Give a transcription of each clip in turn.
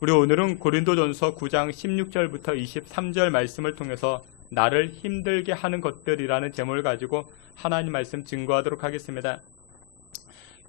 우리 오늘은 고린도전서 9장 16절부터 23절 말씀을 통해서 나를 힘들게 하는 것들이라는 제목을 가지고 하나님 말씀 증거하도록 하겠습니다.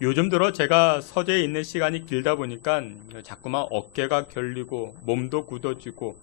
요즘 들어 제가 서재에 있는 시간이 길다 보니까 자꾸만 어깨가 결리고 몸도 굳어지고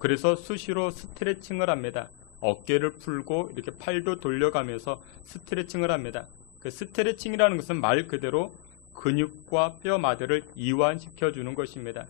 그래서 수시로 스트레칭을 합니다. 어깨를 풀고 이렇게 팔도 돌려가면서 스트레칭을 합니다. 그 스트레칭이라는 것은 말 그대로 근육과 뼈마디를 이완시켜 주는 것입니다.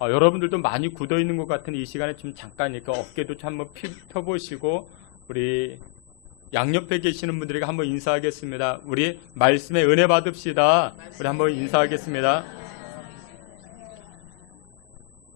여러분들도 많이 굳어 있는 것 같은 이 시간에 좀 잠깐이니까 어깨도 좀 한번 펴보시고 우리 양옆에 계시는 분들에게 한번 인사하겠습니다. 우리 말씀에 은혜 받읍시다. 우리 한번 인사하겠습니다.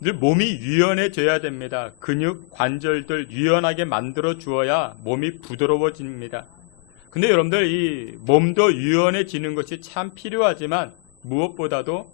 늘 몸이 유연해져야 됩니다. 근육, 관절들 유연하게 만들어 주어야 몸이 부드러워집니다. 근데 여러분들 이 몸도 유연해지는 것이 참 필요하지만 무엇보다도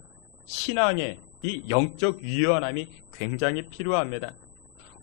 신앙의 이 영적 유연함이 굉장히 필요합니다.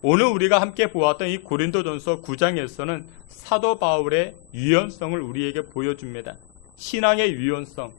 오늘 우리가 함께 보았던 이 고린도전서 9장에서는 사도 바울의 유연성을 우리에게 보여줍니다. 신앙의 유연성.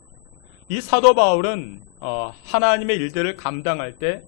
이 사도 바울은 하나님의 일들을 감당할 때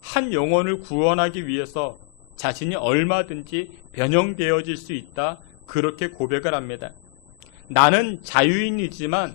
한 영혼을 구원하기 위해서 자신이 얼마든지 변형되어질 수 있다. 그렇게 고백을 합니다. 나는 자유인이지만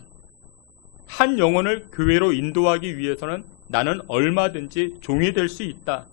한 영혼을 교회로 인도하기 위해서는 나는 얼마든지 종이 될 수 있다.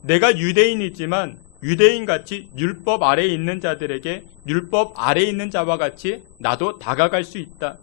내가 유대인이지만 유대인같이 율법 아래에 있는 자들에게 율법 아래에 있는 자와 같이 나도 다가갈 수 있다.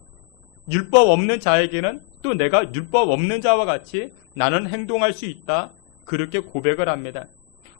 율법 없는 자에게는 또 내가 율법 없는 자와 같이 나는 행동할 수 있다. 그렇게 고백을 합니다.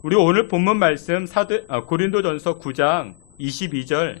우리 오늘 본문 말씀 고린도전서 9장 22절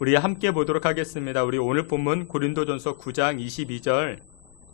우리 함께 보도록 하겠습니다. 우리 오늘 본문 고린도전서 9장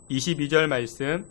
22절 말씀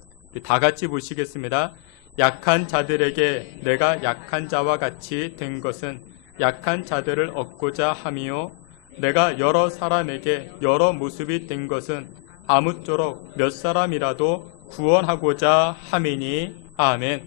다 같이 보시겠습니다. 약한 자들에게 내가 약한 자와 같이 된 것은 약한 자들을 얻고자 함이요 내가 여러 사람에게 여러 모습이 된 것은 아무쪼록 몇 사람이라도 구원하고자 함이니 아멘.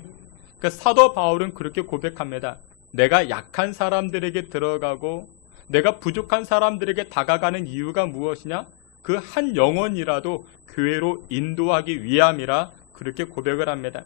그러니까 사도 바울은 그렇게 고백합니다. 내가 약한 사람들에게 들어가고 내가 부족한 사람들에게 다가가는 이유가 무엇이냐? 그 한 영혼이라도 교회로 인도하기 위함이라 그렇게 고백을 합니다.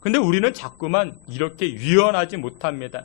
근데 우리는 자꾸만 이렇게 유연하지 못합니다.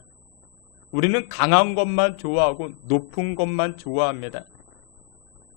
우리는 강한 것만 좋아하고 높은 것만 좋아합니다.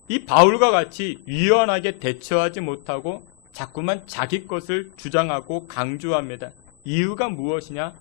이 바울과 같이 유연하게 대처하지 못하고 자꾸만 자기 것을 주장하고 강조합니다. 이유가 무엇이냐?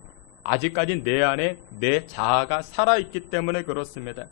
아직까지 내 안에 내 자아가 살아있기 때문에 그렇습니다.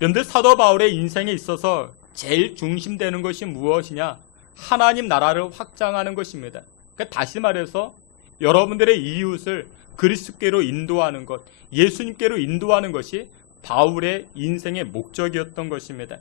여러분들 사도 바울의 인생에 있어서 제일 중심되는 것이 무엇이냐? 하나님 나라를 확장하는 것입니다. 그러니까 다시 말해서 여러분들의 이웃을 그리스도께로 인도하는 것, 예수님께로 인도하는 것이 바울의 인생의 목적이었던 것입니다.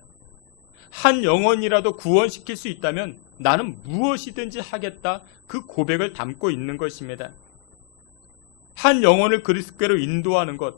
한 영혼이라도 구원시킬 수 있다면 나는 무엇이든지 하겠다. 그 고백을 담고 있는 것입니다. 한 영혼을 그리스도께로 인도하는 것,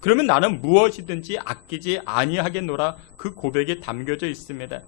그러면 나는 무엇이든지 아끼지 아니하겠노라. 그 고백이 담겨져 있습니다.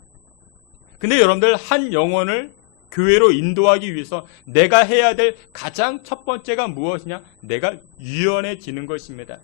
근데 여러분들 한 영혼을 교회로 인도하기 위해서 내가 해야 될 가장 첫 번째가 무엇이냐? 내가 유연해지는 것입니다.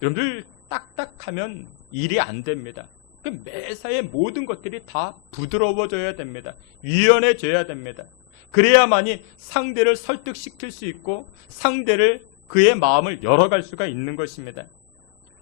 여러분들 딱딱하면 일이 안 됩니다. 매사에 모든 것들이 다 부드러워져야 됩니다. 유연해져야 됩니다. 그래야만이 상대를 설득시킬 수 있고 상대를 그의 마음을 열어갈 수가 있는 것입니다.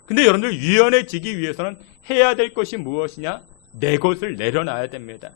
근데 여러분들 유연해지기 위해서는 해야 될 것이 무엇이냐? 내 것을 내려놔야 됩니다.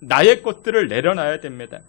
나의 것들을 내려놔야 됩니다.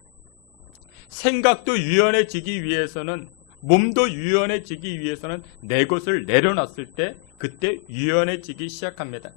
생각도 유연해지기 위해서는 몸도 유연해지기 위해서는 내 것을 내려놨을 때 그때 유연해지기 시작합니다.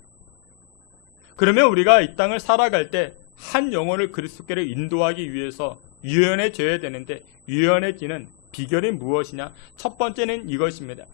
그러면 우리가 이 땅을 살아갈 때 한 영혼을 그리스도께로 인도하기 위해서 유연해져야 되는데 유연해지는 비결이 무엇이냐? 첫 번째는 이것입니다.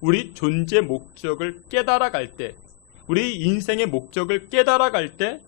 우리 존재 목적을 깨달아갈 때, 우리 인생의 목적을 깨달아갈 때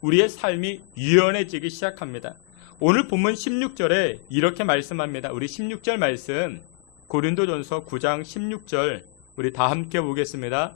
우리의 삶이 유연해지기 시작합니다. 오늘 본문 16절에 이렇게 말씀합니다. 우리 16절 말씀 고린도전서 9장 16절 우리 다 함께 보겠습니다.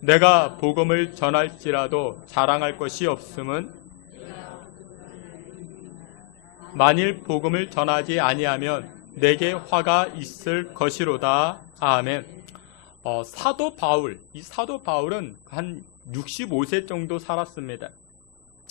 내가 복음을 전할지라도 자랑할 것이 없음은 만일 복음을 전하지 아니하면 내게 화가 있을 것이로다. 아멘. 사도 바울, 이 사도 바울은 한 65세 정도 살았습니다.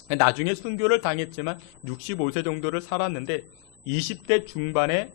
나중에 순교를 당했지만 65세 정도를 살았는데 20대 중반에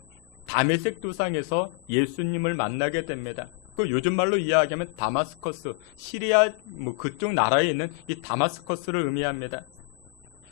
다메섹 도상에서 예수님을 만나게 됩니다. 그 요즘 말로 이야기하면 다마스커스, 시리아 그쪽 나라에 있는 이 다마스커스를 의미합니다.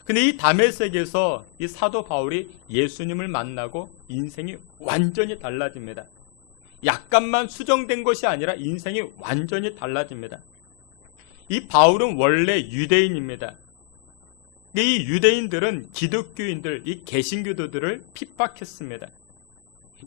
근데 이 다메섹에서 이 사도 바울이 예수님을 만나고 인생이 완전히 달라집니다. 약간만 수정된 것이 아니라 인생이 완전히 달라집니다. 이 바울은 원래 유대인입니다. 이 유대인들은 기독교인들, 이 개신교도들을 핍박했습니다.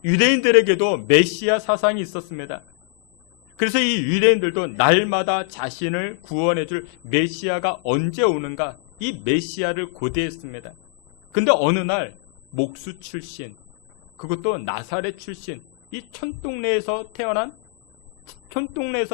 유대인들에게도 메시아 사상이 있었습니다. 그래서 이 유대인들도 날마다 자신을 구원해줄 메시아가 언제 오는가, 이 메시아를 고대했습니다. 근데 어느 날 목수 출신, 그것도 나사렛 출신, 이 촌동네에서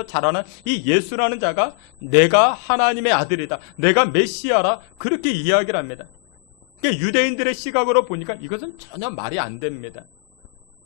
자라난 이 예수라는 자가 내가 하나님의 아들이다, 내가 메시아라, 그렇게 이야기를 합니다. 그러니까 유대인들의 시각으로 보니까 이것은 전혀 말이 안 됩니다.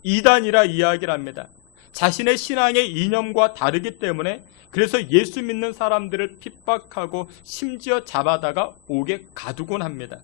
이단이라 이야기를 합니다. 자신의 신앙의 이념과 다르기 때문에 그래서 예수 믿는 사람들을 핍박하고 심지어 잡아다가 옥에 가두곤 합니다.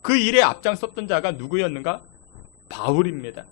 그 일에 앞장섰던 자가 누구였는가? 바울입니다.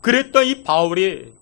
그랬던 이 바울이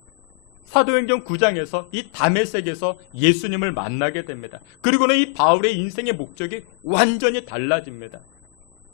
사도행전 9장에서 이 다메섹에서 예수님을 만나게 됩니다. 그리고는 이 바울의 인생의 목적이 완전히 달라집니다.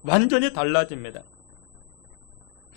완전히 달라집니다.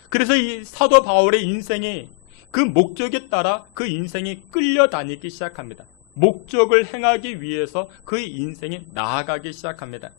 그래서 이 사도 바울의 인생이 그 목적에 따라 그 인생이 끌려다니기 시작합니다. 목적을 행하기 위해서 그 인생이 나아가기 시작합니다.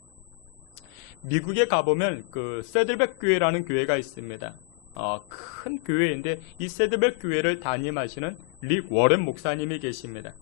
미국에 가보면 그 세들백 교회라는 교회가 있습니다. 큰 교회인데 이 세들백 교회를 담임하시는 리 워렌 목사님이 계십니다.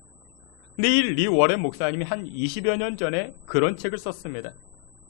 근데 이 리 워렌 목사님이 한 20여 년 전에 그런 책을 썼습니다.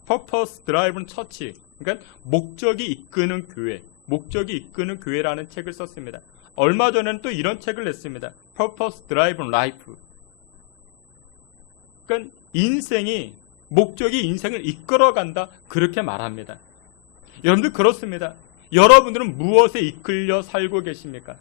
Purpose Driven Church, 그러니까 목적이 이끄는 교회, 목적이 이끄는 교회라는 책을 썼습니다. 얼마 전에는 또 이런 책을 냈습니다. Purpose Driven Life. 그러니까 인생이, 목적이 인생을 이끌어간다, 그렇게 말합니다. 여러분들 그렇습니다. 여러분들은 무엇에 이끌려 살고 계십니까?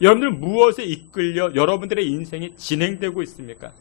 여러분들은 무엇에 이끌려 여러분들의 인생이 진행되고 있습니까?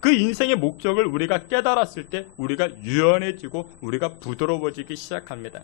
그 인생의 목적을 우리가 깨달았을 때 우리가 유연해지고 우리가 부드러워지기 시작합니다.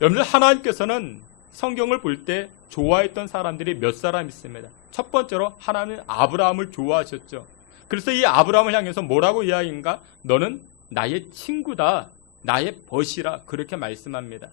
여러분들, 하나님께서는 성경을 볼 때 좋아했던 사람들이 몇 사람 있습니다. 첫 번째로 하나님은 아브라함을 좋아하셨죠. 그래서 이 아브라함을 향해서 뭐라고 이야기인가? 너는 나의 친구다, 나의 벗이라, 그렇게 말씀합니다.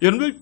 여러분들,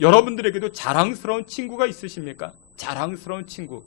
여러분들에게도 자랑스러운 친구가 있으십니까? 자랑스러운 친구.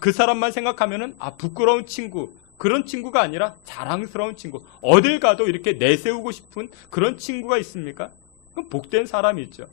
그 사람만 생각하면은 부끄러운 친구, 그런 친구가 아니라 자랑스러운 친구. 어딜 가도 이렇게 내세우고 싶은 그런 친구가 있습니까? 그럼 복된 사람이 있죠.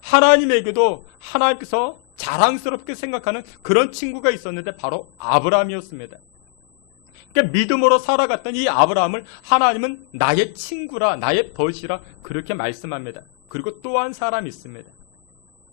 하나님에게도 하나님께서 자랑스럽게 생각하는 그런 친구가 있었는데 바로 아브라함이었습니다. 그러니까 믿음으로 살아갔던 이 아브라함을 하나님은 나의 친구라, 나의 벗이라, 그렇게 말씀합니다. 그리고 또 한 사람이 있습니다.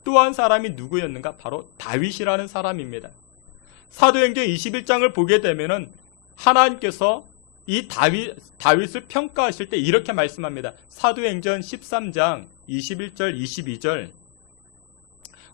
또 한 사람이 누구였는가? 바로 다윗이라는 사람입니다. 사도행전 21장을 보게 되면은 하나님께서 이 다윗을 평가하실 때 이렇게 말씀합니다. 사도행전 13장 21절 22절,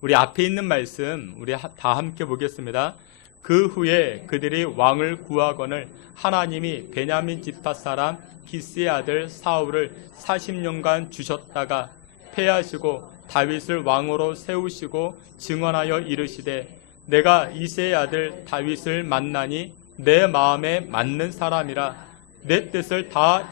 우리 앞에 있는 말씀 우리 다 함께 보겠습니다. 그 후에 그들이 왕을 구하거늘 하나님이 베냐민 지파 사람 기스의 아들 사울을 40년간 주셨다가 패하시고 다윗을 왕으로 세우시고 증언하여 이르시되 내가 이새의 아들 다윗을 만나니 내 마음에 맞는 사람이라 내 뜻을 다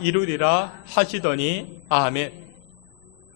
이루리라 하시더니 아멘.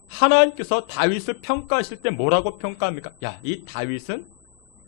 하나님께서 다윗을 평가하실 때 뭐라고 평가합니까? 야, 이 다윗은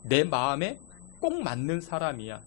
내 마음에 꼭 맞는 사람이야.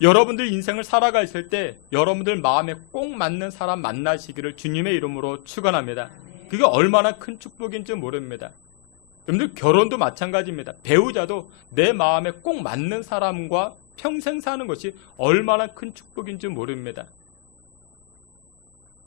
여러분들 인생을 살아가실 때 여러분들 마음에 꼭 맞는 사람 만나시기를 주님의 이름으로 축원합니다. 그게 얼마나 큰 축복인지 모릅니다. 여러분들 결혼도 마찬가지입니다. 배우자도 내 마음에 꼭 맞는 사람과 평생 사는 것이 얼마나 큰 축복인지 모릅니다.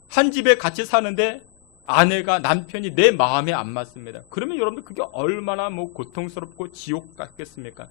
한 집에 같이 사는데 아내가, 남편이 내 마음에 안 맞습니다. 그러면 여러분들 그게 얼마나 고통스럽고 지옥 같겠습니까?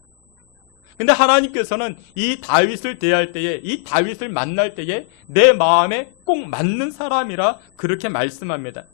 근데 하나님께서는 이 다윗을 대할 때에, 이 다윗을 만날 때에 내 마음에 꼭 맞는 사람이라 그렇게 말씀합니다.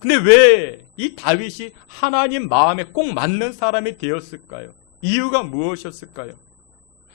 근데 왜 이 다윗이 하나님 마음에 꼭 맞는 사람이 되었을까요? 이유가 무엇이었을까요?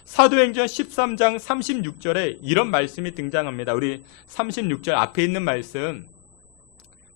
사도행전 13장 36절에 이런 말씀이 등장합니다. 우리 36절 앞에 있는 말씀,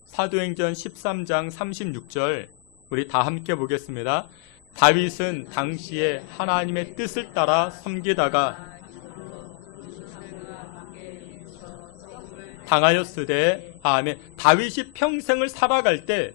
사도행전 13장 36절 우리 다 함께 보겠습니다. 다윗은 당시에 하나님의 뜻을 따라 섬기다가 당하였으되, 아멘. 다윗이 평생을 살아갈 때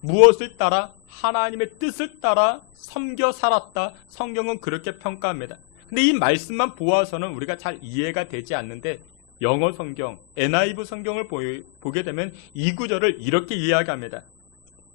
무엇을 따라? 하나님의 뜻을 따라 섬겨 살았다. 성경은 그렇게 평가합니다. 근데 이 말씀만 보아서는 우리가 잘 이해가 되지 않는데, 영어 성경, NIV 성경을 보게 되면 이 구절을 이렇게 이야기합니다.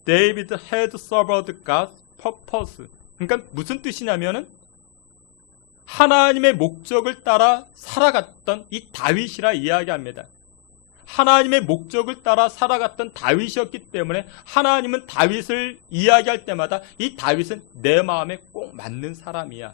David had served God's purpose. 그러니까 무슨 뜻이냐면은 하나님의 목적을 따라 살아갔던 이 다윗이라 이야기합니다. 하나님의 목적을 따라 살아갔던 다윗이었기 때문에 하나님은 다윗을 이야기할 때마다 이 다윗은 내 마음에 꼭 맞는 사람이야.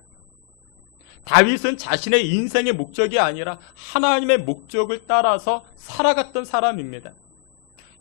다윗은 자신의 인생의 목적이 아니라 하나님의 목적을 따라서 살아갔던 사람입니다.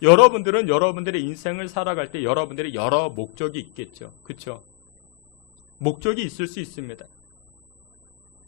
여러분들은 여러분들의 인생을 살아갈 때 여러분들의 여러 목적이 있겠죠. 그렇죠? 목적이 있을 수 있습니다.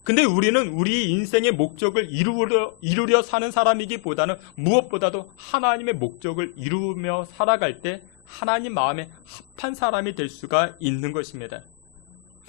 근데 우리는 우리 인생의 목적을 이루려 사는 사람이기보다는 무엇보다도 하나님의 목적을 이루며 살아갈 때 하나님 마음에 합한 사람이 될 수가 있는 것입니다.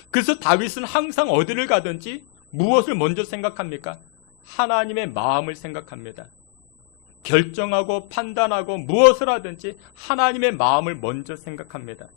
그래서 다윗은 항상 어디를 가든지 무엇을 먼저 생각합니까? 하나님의 마음을 생각합니다. 결정하고 판단하고 무엇을 하든지 하나님의 마음을 먼저 생각합니다.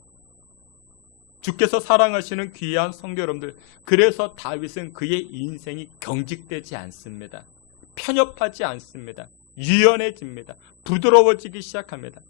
주께서 사랑하시는 귀한 성도 여러분들, 그래서 다윗은 그의 인생이 경직되지 않습니다. 편협하지 않습니다. 유연해집니다. 부드러워지기 시작합니다.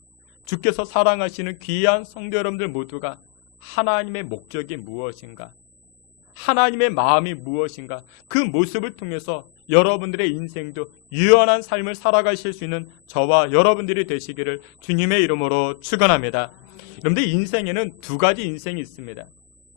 주께서 사랑하시는 귀한 성도 여러분들 모두가 하나님의 목적이 무엇인가? 하나님의 마음이 무엇인가? 그 모습을 통해서 여러분들의 인생도 유연한 삶을 살아가실 수 있는 저와 여러분들이 되시기를 주님의 이름으로 축원합니다. 여러분들 인생에는 두 가지 인생이 있습니다.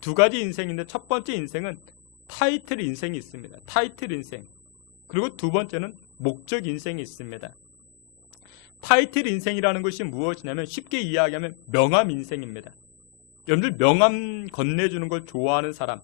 두 가지 인생인데 첫 번째 인생은 타이틀 인생이 있습니다. 타이틀 인생. 그리고 두 번째는 목적 인생이 있습니다. 타이틀 인생이라는 것이 무엇이냐면 쉽게 이야기하면 명함 인생입니다. 여러분들 명함 건네주는 걸 좋아하는 사람,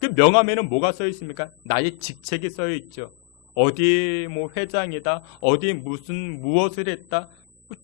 그 명함에는 뭐가 써 있습니까? 나의 직책이 써 있죠. 어디 뭐 회장이다, 어디 무엇을 했다,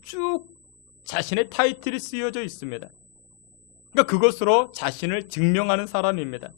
쭉 자신의 타이틀이 쓰여져 있습니다. 그러니까 그것으로 자신을 증명하는 사람입니다.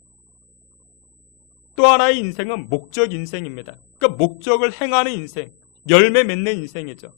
또 하나의 인생은 목적 인생입니다. 그러니까 목적을 행하는 인생, 열매 맺는 인생이죠.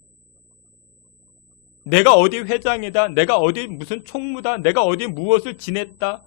내가 어디 회장이다, 내가 어디 무슨 총무다, 내가 어디 무엇을 지냈다,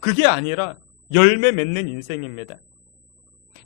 그게 아니라 열매 맺는 인생입니다.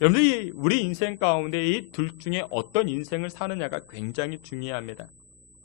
여러분들이 우리 인생 가운데 이 둘 중에 어떤 인생을 사느냐가 굉장히 중요합니다.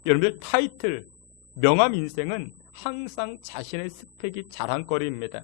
여러분들 타이틀, 명함 인생은 항상 자신의 스펙이 자랑거리입니다.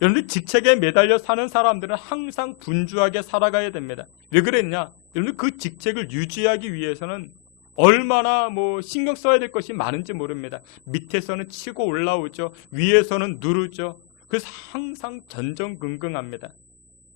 여러분들 직책에 매달려 사는 사람들은 항상 분주하게 살아가야 됩니다. 왜 그랬냐? 여러분들 그 직책을 유지하기 위해서는 얼마나 신경 써야 될 것이 많은지 모릅니다. 밑에서는 치고 올라오죠. 위에서는 누르죠. 그래서 항상 전전긍긍합니다.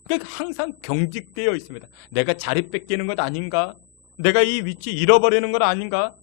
그러니까 항상 경직되어 있습니다. 내가 자리 뺏기는 것 아닌가? 내가 이 위치 잃어버리는 것 아닌가?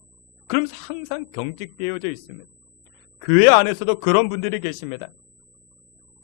그러면서 항상 경직되어져 있습니다. 교회 안에서도 그런 분들이 계십니다.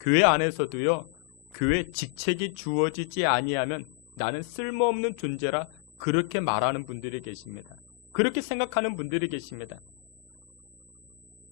교회 안에서도요, 교회 직책이 주어지지 아니하면 나는 쓸모없는 존재라 그렇게 말하는 분들이 계십니다. 그렇게 생각하는 분들이 계십니다.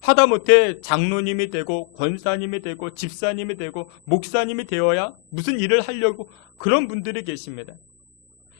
하다못해 장로님이 되고 권사님이 되고 집사님이 되고 목사님이 되어야 무슨 일을 하려고 그런 분들이 계십니다.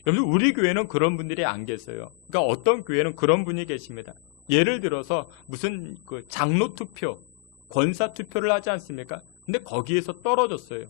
여러분, 우리 교회는 그런 분들이 안 계세요. 그러니까 어떤 교회는 그런 분이 계십니다. 예를 들어서 무슨 장로 투표, 권사 투표를 하지 않습니까? 근데 거기에서 떨어졌어요.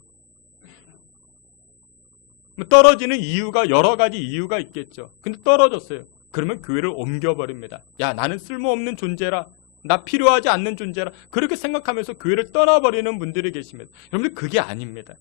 떨어지는 이유가 여러 가지 이유가 있겠죠. 근데 떨어졌어요. 그러면 교회를 옮겨버립니다. 야, 나는 쓸모없는 존재라, 나 필요하지 않는 존재라, 그렇게 생각하면서 교회를 떠나버리는 분들이 계십니다. 여러분들 그게 아닙니다.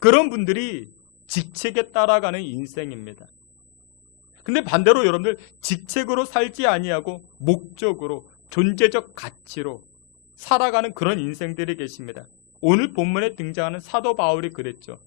그런 분들이 직책에 따라가는 인생입니다. 근데 반대로 여러분들 직책으로 살지 아니하고 목적으로, 존재적 가치로 살아가는 그런 인생들이 계십니다. 오늘 본문에 등장하는 사도 바울이 그랬죠.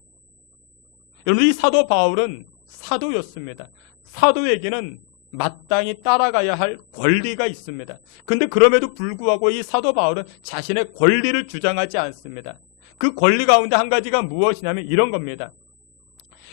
여러분, 이 사도 바울은 사도였습니다. 사도에게는 마땅히 따라가야 할 권리가 있습니다. 근데 그럼에도 불구하고 이 사도 바울은 자신의 권리를 주장하지 않습니다. 그 권리 가운데 한 가지가 무엇이냐면 이런 겁니다.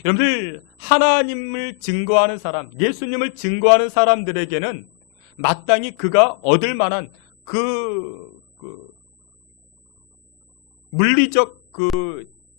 여러분들, 하나님을 증거하는 사람, 예수님을 증거하는 사람들에게는 마땅히 그가 얻을 만한 물리적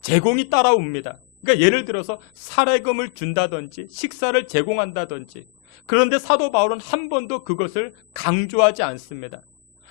제공이 따라옵니다. 그러니까 예를 들어서 사례금을 준다든지 식사를 제공한다든지. 그런데 사도 바울은 한 번도 그것을 강조하지 않습니다.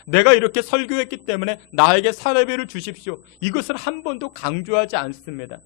내가 이렇게 설교했기 때문에 나에게 사례비를 주십시오. 이것을 한 번도 강조하지 않습니다.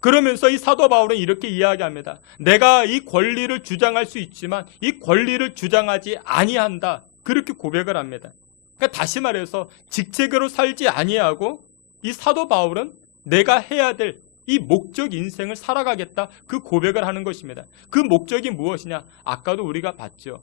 그러면서 이 사도 바울은 이렇게 이야기합니다. 내가 이 권리를 주장할 수 있지만 이 권리를 주장하지 아니한다. 그렇게 고백을 합니다. 그러니까 다시 말해서 직책으로 살지 아니하고 이 사도 바울은 내가 해야 될 이 목적 인생을 살아가겠다. 그 고백을 하는 것입니다. 그 목적이 무엇이냐? 아까도 우리가 봤죠.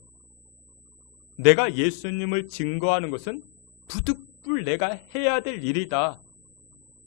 내가 예수님을 증거하는 것은 부득불 내가 해야 될 일이다.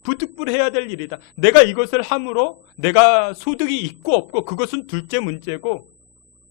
부득불 해야 될 일이다. 내가 이것을 함으로 내가 소득이 있고 없고 그것은 둘째 문제고,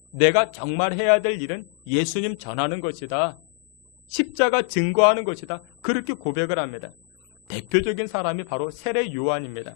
내가 정말 해야 될 일은 예수님 전하는 것이다. 십자가 증거하는 것이다. 그렇게 고백을 합니다. 대표적인 사람이 바로 세례 요한입니다.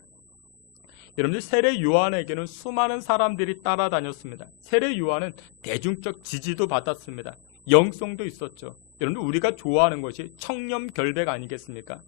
여러분들, 세례 요한에게는 수많은 사람들이 따라다녔습니다. 세례 요한은 대중적 지지도 받았습니다. 영성도 있었죠. 여러분들, 우리가 좋아하는 것이 청렴결백 아니겠습니까?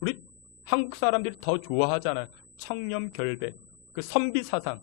우리 한국 사람들이 더 좋아하잖아요. 청렴결백, 그 선비사상.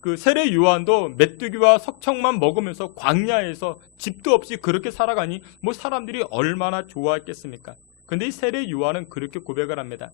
그 세례 요한도 메뚜기와 석청만 먹으면서 광야에서 집도 없이 그렇게 살아가니 뭐 사람들이 얼마나 좋아했겠습니까? 근데 이 세례 요한은 그렇게 고백을 합니다.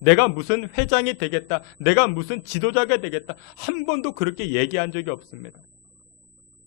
내가 무슨 회장이 되겠다, 내가 무슨 지도자가 되겠다, 한 번도 그렇게 얘기한 적이 없습니다.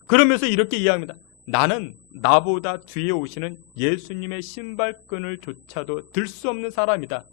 그러면서 이렇게 이야기합니다. 나는 나보다 뒤에 오시는 예수님의 신발끈을 조차도 들 수 없는 사람이다.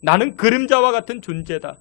나는 그림자와 같은 존재다.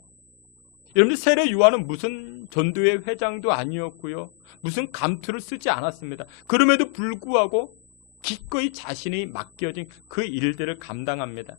여러분들, 세례 요한은 무슨 전도회 회장도 아니었고요, 무슨 감투를 쓰지 않았습니다. 그럼에도 불구하고 기꺼이 자신이 맡겨진 그 일들을 감당합니다.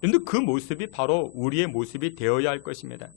그런데 그 모습이 바로 우리의 모습이 되어야 할 것입니다.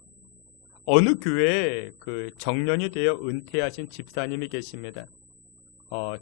어느 교회에 그 정년이 되어 은퇴하신 집사님이 계십니다.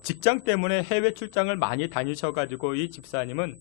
직장 때문에 해외 출장을 많이 다니셔가지고 이 집사님은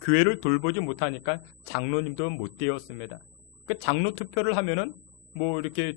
교회를 돌보지 못하니까 장로님도 못 되었습니다. 그 장로 투표를 하면은 뭐 이렇게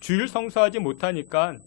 주일 성수하지 못하니까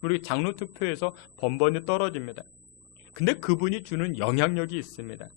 우리 장로 투표에서 번번이 떨어집니다. 근데 그분이 주는 영향력이 있습니다.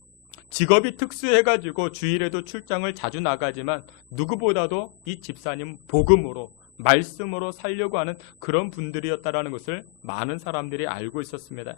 직업이 특수해가지고 주일에도 출장을 자주 나가지만 누구보다도 이 집사님 복음으로, 말씀으로 살려고 하는 그런 분들이었다는 것을 많은 사람들이 알고 있었습니다.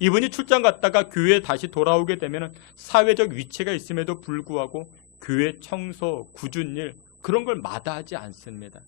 이분이 출장 갔다가 교회에 다시 돌아오게 되면 사회적 위치가 있음에도 불구하고 교회 청소, 굳은 일, 그런 걸 마다하지 않습니다.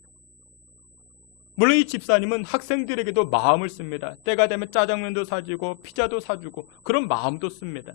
물론 이 집사님은 학생들에게도 마음을 씁니다. 때가 되면 짜장면도 사주고 피자도 사주고 그런 마음도 씁니다.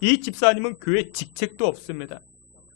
이 집사님은 교회 직책도 없습니다.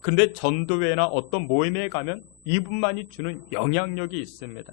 그런데 전도회나 어떤 모임에 가면 이분만이 주는 영향력이 있습니다.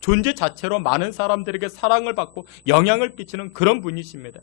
존재 자체로 많은 사람들에게 사랑을 받고 영향을 끼치는 그런 분이십니다.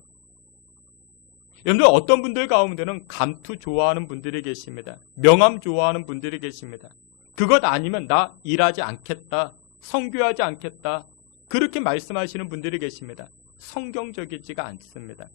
여러분들, 어떤 분들 가운데는 감투 좋아하는 분들이 계십니다. 명함 좋아하는 분들이 계십니다. 그것 아니면 나 일하지 않겠다, 선교하지 않겠다, 그렇게 말씀하시는 분들이 계십니다. 성경적이지가 않습니다.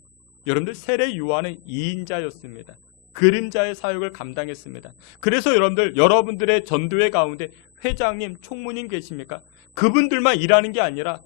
여러분들, 세례 요한은 2인자였습니다. 그림자의 사역을 감당했습니다. 그래서 여러분들의 전도회 가운데 회장님, 총무님 계십니까? 그분들만 일하는 게 아니라,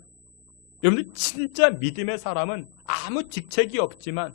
여러분들, 진짜 믿음의 사람은 아무 직책이 없지만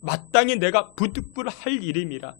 마땅히 내가 부득불 할 일임이라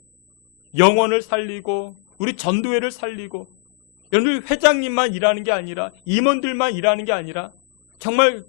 영혼을 살리고 우리 전도회를 살리고, 여러분들, 회장님만 일하는 게 아니라, 임원들만 일하는 게 아니라 정말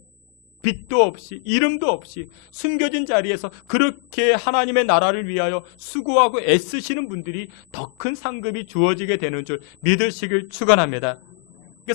빚도 없이 이름도 없이 숨겨진 자리에서 그렇게 하나님의 나라를 위하여 수고하고 애쓰시는 분들이 더 큰 상급이 주어지게 되는 줄 믿으시길 축원합니다.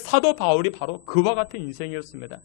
사도 바울이 바로 그와 같은 인생이었습니다.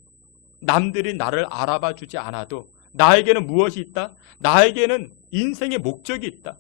남들이 나를 알아봐 주지 않아도 나에게는 무엇이 있다? 나에게는 인생의 목적이 있다.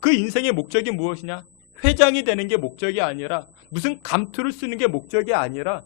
그 인생의 목적이 무엇이냐? 회장이 되는 게 목적이 아니라, 무슨 감투를 쓰는 게 목적이 아니라,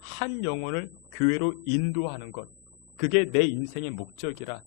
한 영혼을 교회로 인도하는 것, 그게 내 인생의 목적이라.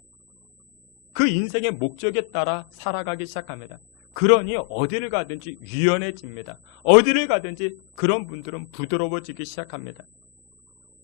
그 인생의 목적에 따라 살아가기 시작합니다. 그러니 어디를 가든지 유연해집니다. 어디를 가든지 그런 분들은 부드러워지기 시작합니다.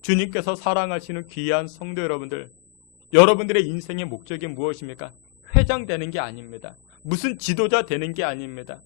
주님께서 사랑하시는 귀한 성도 여러분들, 여러분들의 인생의 목적이 무엇입니까? 회장 되는 게 아닙니다. 무슨 지도자 되는 게 아닙니다.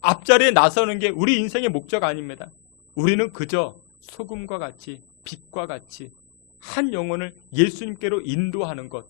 앞자리에 나서는 게 우리 인생의 목적 아닙니다. 우리는 그저 소금과 같이, 빛과 같이 한 영혼을 예수님께로 인도하는 것,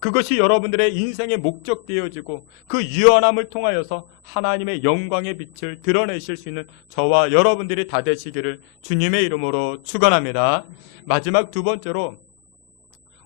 그것이 여러분들의 인생의 목적 되어지고 그 유한함을 통하여서 하나님의 영광의 빛을 드러내실 수 있는 저와 여러분들이 다 되시기를 주님의 이름으로 축원합니다. 마지막 두 번째로,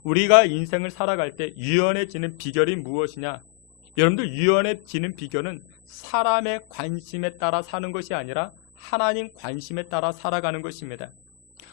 우리가 인생을 살아갈 때 유연해지는 비결이 무엇이냐? 여러분들, 유연해지는 비결은 사람의 관심에 따라 사는 것이 아니라 하나님 관심에 따라 살아가는 것입니다.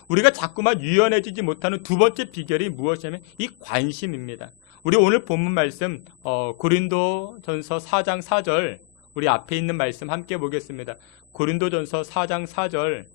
우리가 자꾸만 유연해지지 못하는 두 번째 비결이 무엇이냐면 이 관심입니다. 우리 오늘 본문 말씀 고린도전서 4장 4절, 우리 앞에 있는 말씀 함께 보겠습니다. 고린도전서 4장 4절,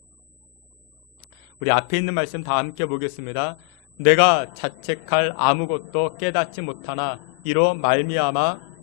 우리 앞에 있는 말씀 다 함께 보겠습니다. 내가 자책할 아무것도 깨닫지 못하나 이로 말미암아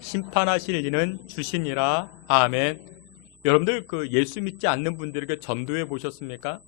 심판하실 이는 주시니라. 아멘. 여러분들, 예수 믿지 않는 분들에게 전도해 보셨습니까?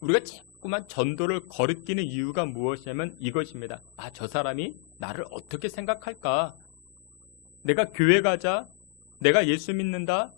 우리가 자꾸만 전도를 거르끼는 이유가 무엇이냐면 이것입니다. 저 사람이 나를 어떻게 생각할까? 내가 교회 가자, 내가 예수 믿는다,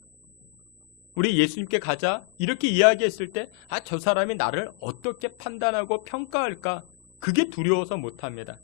우리 예수님께 가자, 이렇게 이야기했을 때 저 사람이 나를 어떻게 판단하고 평가할까? 그게 두려워서 못합니다.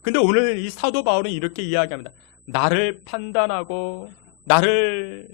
근데 오늘 이 사도 바울은 이렇게 이야기합니다. 나를 판단하고 나를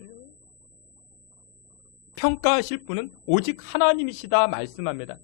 평가하실 분은 오직 하나님이시다 말씀합니다.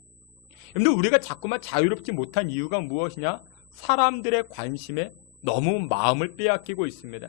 여러분들, 우리가 자꾸만 자유롭지 못한 이유가 무엇이냐? 사람들의 관심에 너무 마음을 빼앗기고 있습니다.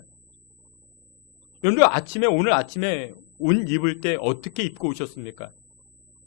여러분들, 오늘 아침에 옷 입을 때 어떻게 입고 오셨습니까?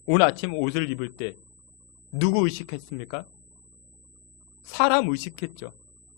오늘 아침 옷을 입을 때 누구 의식했습니까? 사람 의식했죠.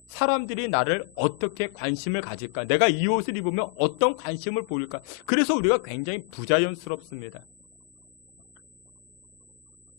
사람들이 나를 어떻게 관심을 가질까? 내가 이 옷을 입으면 어떤 관심을 보일까? 그래서 우리가 굉장히 부자연스럽습니다.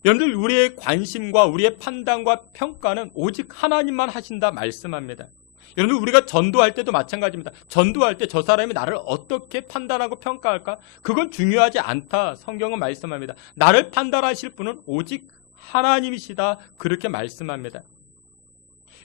여러분들, 우리의 관심과 우리의 판단과 평가는 오직 하나님만 하신다 말씀합니다. 여러분들, 우리가 전도할 때도 마찬가지입니다. 전도할 때 저 사람이 나를 어떻게 판단하고 평가할까? 그건 중요하지 않다 성경은 말씀합니다. 나를 판단하실 분은 오직 하나님이시다, 그렇게 말씀합니다.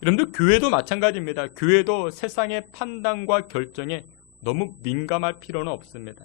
여러분들, 교회도 마찬가지입니다. 교회도 세상의 판단과 결정에 너무 민감할 필요는 없습니다.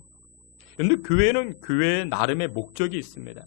여러분들, 교회는 교회의 나름의 목적이 있습니다.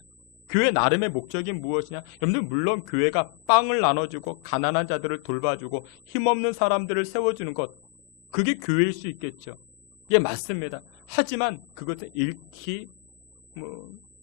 교회 나름의 목적이 무엇이냐? 여러분들, 물론 교회가 빵을 나눠주고 가난한 자들을 돌봐주고 힘없는 사람들을 세워주는 것, 그게 교회일 수 있겠죠. 예, 맞습니다. 하지만 그것은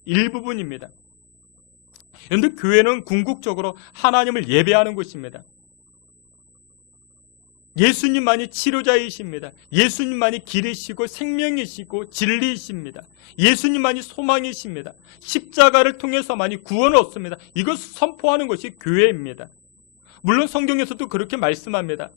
일부분입니다. 여러분들, 교회는 궁극적으로 하나님을 예배하는 곳입니다. 예수님만이 치료자이십니다. 예수님만이 길이시고 생명이시고 진리이십니다. 예수님만이 소망이십니다. 십자가를 통해서만이 구원을 얻습니다. 이것을 선포하는 것이 교회입니다. 물론 성경에서도 그렇게 말씀합니다.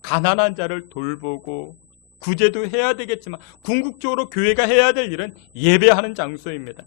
가난한 자를 돌보고 구제도 해야 되겠지만 궁극적으로 교회가 해야 될 일은 예배하는 장소입니다.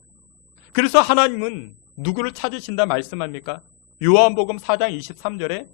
그래서 하나님은 누구를 찾으신다 말씀합니까? 요한복음 4장 23절에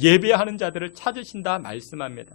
예배하는 자들을 찾으신다 말씀합니다.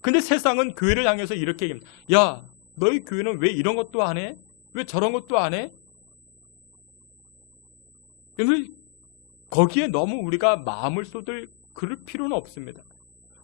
근데 세상은 교회를 향해서 이렇게 얘기합니다. 야, 너희 교회는 왜 이런 것도 안 해? 왜 저런 것도 안 해? 거기에 너무 우리가 마음을 쏟을 그럴 필요는 없습니다.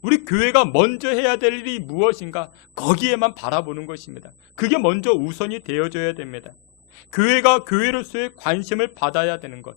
우리 교회가 먼저 해야 될 일이 무엇인가? 거기에만 바라보는 것입니다. 그게 먼저 우선이 되어져야 됩니다. 교회가 교회로서의 관심을 받아야 되는 것.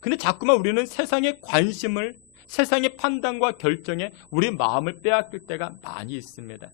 근데 자꾸만 우리는 세상의 관심을, 세상의 판단과 결정에 우리 마음을 빼앗길 때가 많이 있습니다.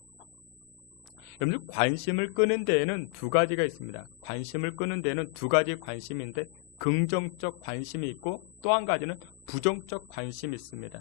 여러분들, 관심을 끄는 데에는 두 가지가 있습니다. 관심을 끄는 데에는 두 가지 관심인데 긍정적 관심이 있고 또 한 가지는 부정적 관심이 있습니다.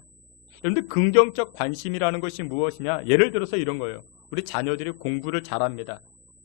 여러분들, 긍정적 관심이라는 것이 무엇이냐? 예를 들어서 이런 거예요. 우리 자녀들이 공부를 잘합니다.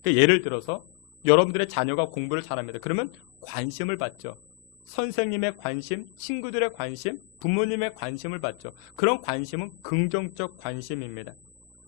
예를 들어서 여러분들의 자녀가 공부를 잘합니다. 그러면 관심을 받죠. 선생님의 관심, 친구들의 관심, 부모님의 관심을 받죠. 그런 관심은 긍정적 관심입니다.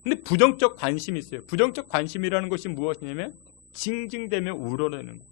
근데 부정적 관심이 있어요. 부정적 관심이라는 것이 무엇이냐면 징징대며 울어내는 거예요.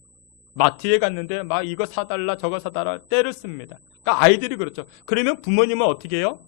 마트에 갔는데 막 이거 사달라 저거 사달라 떼를 씁니다. 그러니까 아이들이 그렇죠. 그러면 부모님은 어떻게 해요?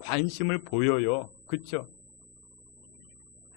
관심을 보여요. 그렇죠?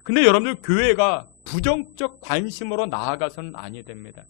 근데 여러분들 교회가 부정적 관심으로 나아가서는 아니 됩니다.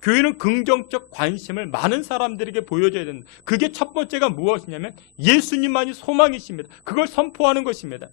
교회는 긍정적 관심을 많은 사람들에게 보여줘야 된다. 그게 첫 번째가 무엇이냐면 예수님만이 소망이십니다. 그걸 선포하는 것입니다.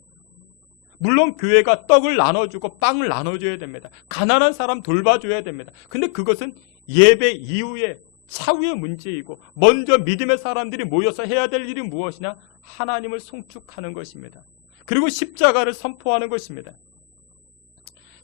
물론 교회가 떡을 나눠주고 빵을 나눠줘야 됩니다. 가난한 사람 돌봐줘야 됩니다. 근데 그것은 예배 이후에 차후의 문제이고, 먼저 믿음의 사람들이 모여서 해야 될 일이 무엇이냐? 하나님을 송축하는 것입니다. 그리고 십자가를 선포하는 것입니다.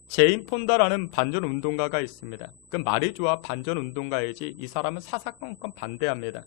제인 폰다라는 반전 운동가가 있습니다. 그 말이 좋아 반전 운동가이지 이 사람은 사사건건 반대합니다.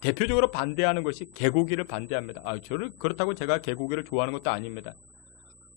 대표적으로 반대하는 것이 개고기를 반대합니다. 저를 그렇다고 제가 개고기를 좋아하는 것도 아닙니다.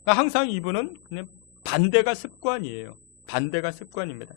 그러니까 항상 이분은 그냥 반대가 습관이에요. 반대가 습관입니다.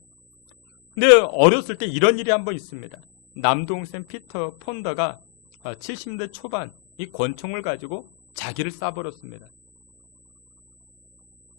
근데 어렸을 때 이런 일이 한번 있습니다. 남동생 피터 폰다가 70대 초반 이 권총을 가지고 자기를 쏴버렸습니다.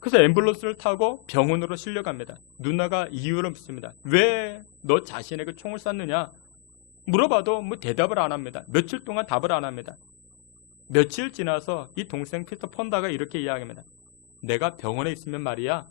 그래서 앰뷸런스를 타고 병원으로 실려갑니다. 누나가 이유를 묻습니다. 왜 너 자신에게 총을 쐈느냐? 물어봐도 뭐 대답을 안 합니다. 며칠 동안 답을 안 합니다. 며칠 지나서 이 동생 피터 폰다가 이렇게 이야기합니다. 내가 병원에 있으면 말이야,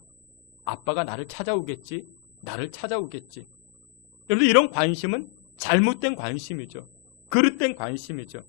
아빠가 나를 찾아오겠지. 여러분들, 이런 관심은 잘못된 관심이죠. 그릇된 관심이죠.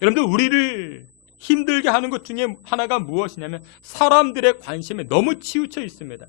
여러분들, 우리를 힘들게 하는 것 중에 하나가 무엇이냐면 사람들의 관심에 너무 치우쳐 있습니다.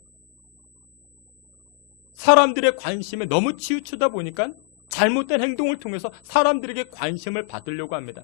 사람들의 관심에 너무 치우치다 보니까 잘못된 행동을 통해서 사람들에게 관심을 받으려고 합니다.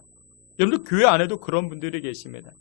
여러분들, 교회 안에도 그런 분들이 계십니다.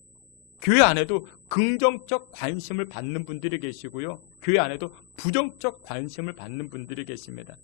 교회 안에도 긍정적 관심을 받는 분들이 계시고요. 교회 안에도 부정적 관심을 받는 분들이 계십니다.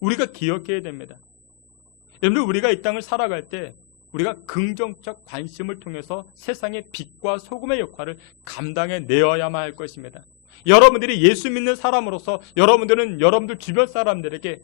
우리가 기억해야 됩니다. 여러분들, 우리가 이 땅을 살아갈 때 우리가 긍정적 관심을 통해서 세상의 빛과 소금의 역할을 감당해 내어야만 할 것입니다. 여러분들이 예수 믿는 사람으로서 여러분들은 여러분들 주변 사람들에게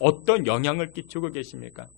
어떤 영향을 끼치고 계십니까?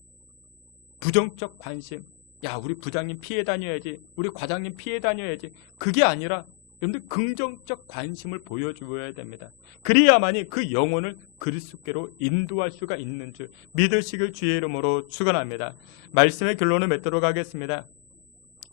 부정적 관심, 야, 우리 부장님 피해 다녀야지, 우리 과장님 피해 다녀야지, 그게 아니라 여러분들 긍정적 관심을 보여주어야 됩니다. 그래야만이 그 영혼을 그리스도께로 인도할 수가 있는 줄 믿으시길 주의 이름으로 축원합니다. 말씀의 결론을 맺도록 하겠습니다.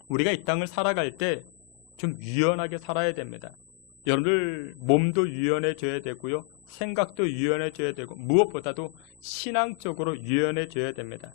우리가 이 땅을 살아갈 때 좀 유연하게 살아야 됩니다. 여러분들, 몸도 유연해져야 되고요, 생각도 유연해져야 되고, 무엇보다도 신앙적으로 유연해져야 됩니다.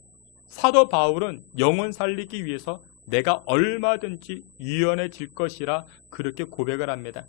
사도 바울은 영혼 살리기 위해서 내가 얼마든지 유연해질 것이라 그렇게 고백을 합니다.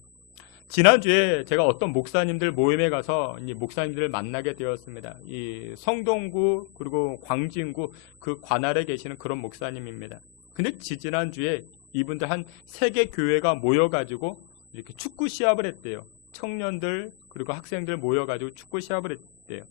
지난주에 제가 어떤 목사님들 모임에 가서 이 목사님들을 만나게 되었습니다. 이 성동구 그리고 광진구 그 관할에 계시는 그런 목사님입니다. 근데 지난주에 이분들 한 3개 교회가 모여가지고 이렇게 축구 시합을 했대요. 청년들 그리고 학생들 모여가지고 축구 시합을 했대요.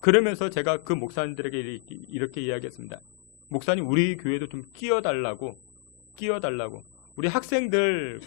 그러면서 제가 그 목사님들에게 이렇게 이야기했습니다. 목사님, 우리 교회도 좀 끼워달라고. 우리 학생들,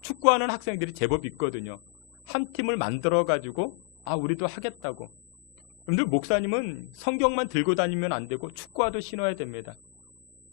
축구하는 학생들이 제법 있거든요. 한 팀을 만들어가지고, 우리도 하겠다고. 여러분들, 목사님은 성경만 들고 다니면 안 되고, 축구화도 신어야 됩니다.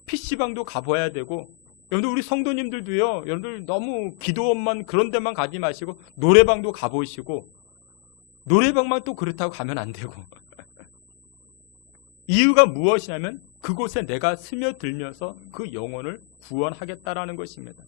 PC방도 가봐야 되고, 여러분들, 우리 성도님들도요, 여러분들 너무 기도원만 그런 데만 가지 마시고, 노래방도 가보시고, 노래방만 또 그렇다고 가면 안 되고. 이유가 무엇이냐면 그곳에 내가 스며들면서 그 영혼을 구원하겠다라는 것입니다.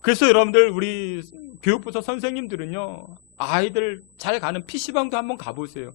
그래서 여러분들, 우리 교육부서 선생님들은요, 아이들 잘 가는 PC방도 한번 가보세요.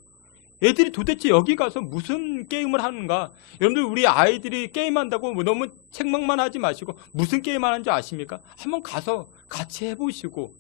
애들이 도대체 여기 가서 무슨 게임을 하는가? 여러분들, 우리 아이들이 게임한다고 너무 책망만 하지 마시고 무슨 게임 하는지 아십니까? 한번 가서 같이 해보시고,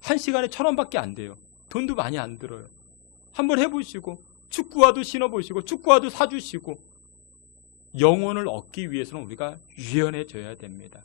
1시간에 1,000원밖에 안 돼요. 돈도 많이 안 들어요. 한번 해보시고, 축구화도 신어보시고, 축구화도 사주시고, 영혼을 얻기 위해서는 우리가 유연해져야 됩니다.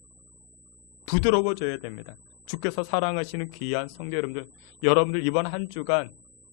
부드러워져야 됩니다. 주께서 사랑하시는 귀한 성도 여러분들, 여러분들 이번 한 주간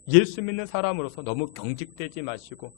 예수 믿는 사람으로서 너무 경직되지 마시고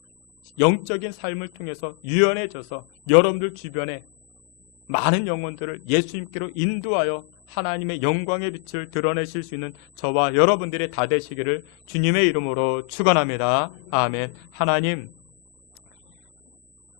영적인 삶을 통해서 유연해져서 여러분들 주변에 많은 영혼들을 예수님께로 인도하여 하나님의 영광의 빛을 드러내실 수 있는 저와 여러분들이 다 되시기를 주님의 이름으로 축원합니다. 아멘. 하나님,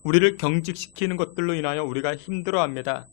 우리를 경직시키는 것들로 인하여 우리가 힘들어합니다.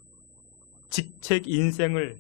직책 인생을,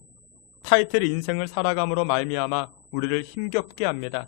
타이틀 인생을 살아감으로 말미암아 우리를 힘겹게 합니다.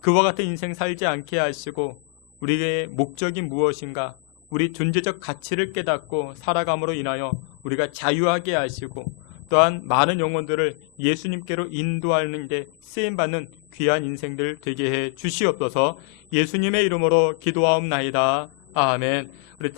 그와 같은 인생 살지 않게 하시고 우리의 목적이 무엇인가, 우리 존재적 가치를 깨닫고 살아감으로 인하여 우리가 자유하게 하시고 또한 많은 영혼들을 예수님께로 인도하는 데 쓰임받는 귀한 인생들 되게 해 주시옵소서. 예수님의 이름으로 기도하옵나이다. 아멘. 우리